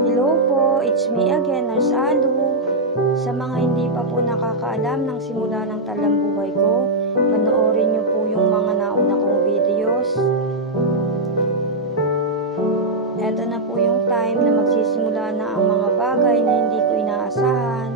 Hello po, it's me again, Nurse Alu. Sa mga hindi pa po nakakaalam ng simula ng talambuhay ko, panoorin niyo po yung mga nauna kong videos. Eto na po yung time na magsisimula na ang mga bagay na hindi ko inaasahan,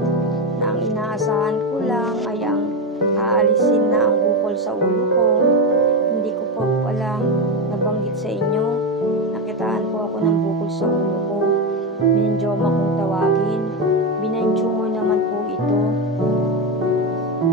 na ang inaasahan ko lang ay ang aalisin na ang bukol sa ulo ko. Hindi ko po pala nabanggit sa inyo, nakitaan po ako ng bukol sa ulo ko. Meningioma kung tawagin. Benign tumor naman po ito.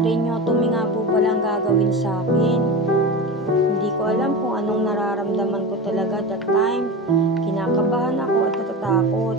Craniotomy nga po palang gagawin sa akin. Hindi ko alam kung anong nararamdaman ko talaga that time. Kinakabahan ako at natatakot.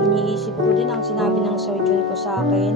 Iniisip ko din ang sinabi ng surgeon ko sa akin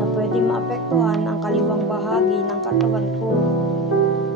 na pwedeng maapektuhan ang kaliwang bahagi ng katawan ko.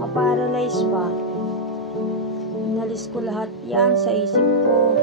Maparalyze pa. Inalis ko lahat yan sa isip ko.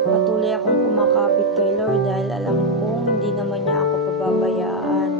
Patuloy akong kumakapit kay Lord dahil alam kong hindi naman niya ako pababayaan.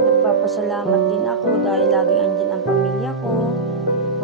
Nagpapasalamat din ako dahil laging andyan ang pamilya ko,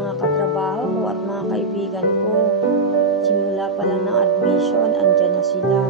mga katrabaho ko at mga kaibigan ko. Simula pa lang ng admission, andyan na sila.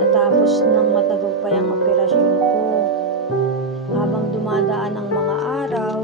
Natapos ng matagumpay ang operasyon ko. Habang dumadaan ang mga araw,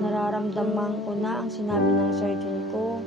nararamdaman ko na ang sinabi ng surgeon ko,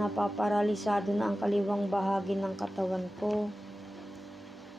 napaparalisado na ang kaliwang bahagi ng katawan ko.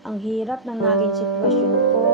Ang hirap ng naging sitwasyon ko,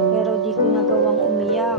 pero di ko nagawang umiyak.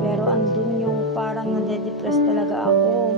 Pero andun yung parang nade-depress talaga ako.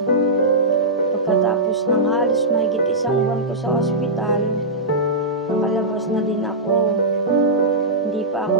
Pagkatapos ng halos mahigit isang buwan ko sa ospital, nakalabas na din ako. Hindi pa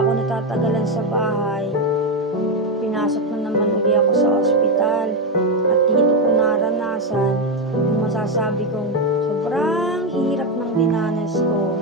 ako natatagalan sa bahay. Pinasok na naman uli ako sa ospital at dito ko naranasan yung masasabi kong sobrang hirap ng dinanas ko.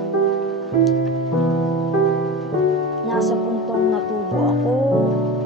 Nasa puntong natubo ako,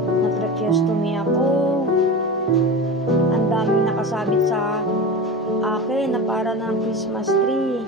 na-tracheostomy ako, ang daming nakasabit sa akin na para ng Christmas tree.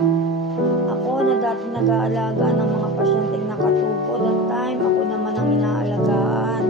Ako na dati nag-aalaga ng mga pasyenteng nakatubo, that time ako naman ang inaalagaan.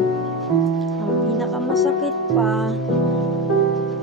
Masakit pa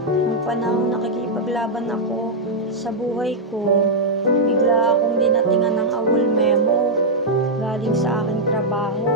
nung panahon nakikipaglaban ako sa buhay ko, bigla akong dinatingan ng awol memo galing sa aking trabaho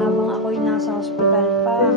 habang ako'y nasa hospital pa.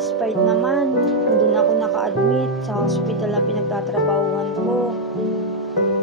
Despite naman doon ako naka-admit sa hospital na pinagtatrabahuhan ko,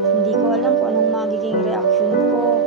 hindi ko alam kung anong magiging reaksyon ko.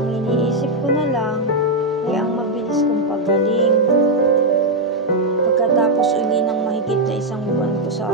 Ang iniisip ko na lang ay ang mabilis kong paggaling. Pagkatapos uli ng mahigit na isang buwan ko sa